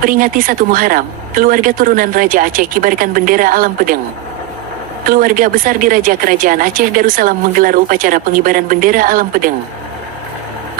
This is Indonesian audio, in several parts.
Peringati 1 Muharram, keluarga turunan Raja Aceh kibarkan bendera Alam Pedeng. Keluarga besar di Raja Kerajaan Aceh Darussalam menggelar upacara pengibaran bendera Alam Pedeng.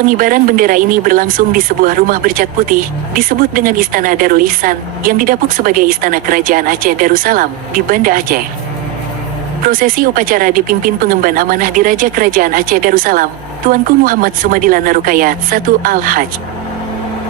Pengibaran bendera ini berlangsung di sebuah rumah bercat putih, disebut dengan Istana Darul Ihsan, yang didapuk sebagai Istana Kerajaan Aceh Darussalam, di Banda Aceh. Prosesi upacara dipimpin pengemban amanah di Raja Kerajaan Aceh Darussalam, Tuanku Muhammad Sumadilana Rukayat I Al-Hajj.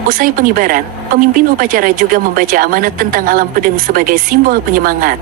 Usai pengibaran, pemimpin upacara juga membaca amanat tentang Alam Pedeng sebagai simbol penyemangat.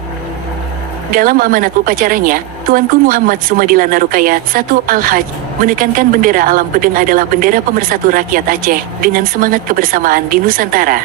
Dalam amanat upacaranya, Tuanku Muhammad Sumadilana Rukayat I Al-Hajj menekankan bendera Alam Pedeng adalah bendera pemersatu rakyat Aceh dengan semangat kebersamaan di Nusantara.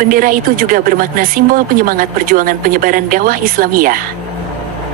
Bendera itu juga bermakna simbol penyemangat perjuangan penyebaran dakwah Islamiyah.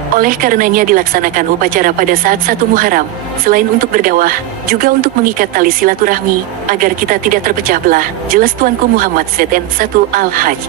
Oleh karenanya dilaksanakan upacara pada saat 1 Muharram, selain untuk berdakwah, juga untuk mengikat tali silaturahmi, agar kita tidak terpecah belah, jelas Tuanku Muhammad ZN I Al-Hajj.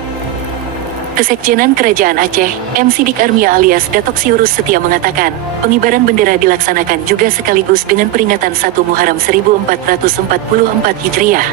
Kesekjenan Kerajaan Aceh, M. Sidik Armia alias Datok Siurus Setia mengatakan, pengibaran bendera dilaksanakan juga sekaligus dengan peringatan 1 Muharram 1444 Hijriah.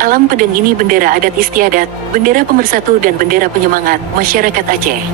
Alam Pedeng ini bendera adat istiadat, bendera pemersatu dan bendera penyemangat masyarakat Aceh.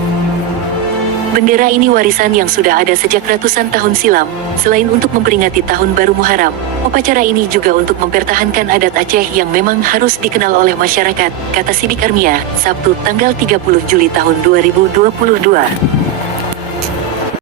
Bendera ini warisan yang sudah ada sejak ratusan tahun silam. Selain untuk memperingati Tahun Baru Muharram, upacara ini juga untuk mempertahankan adat Aceh yang memang harus dikenal oleh masyarakat, kata Sidik Armia, Sabtu tanggal 30 Juli tahun 2022.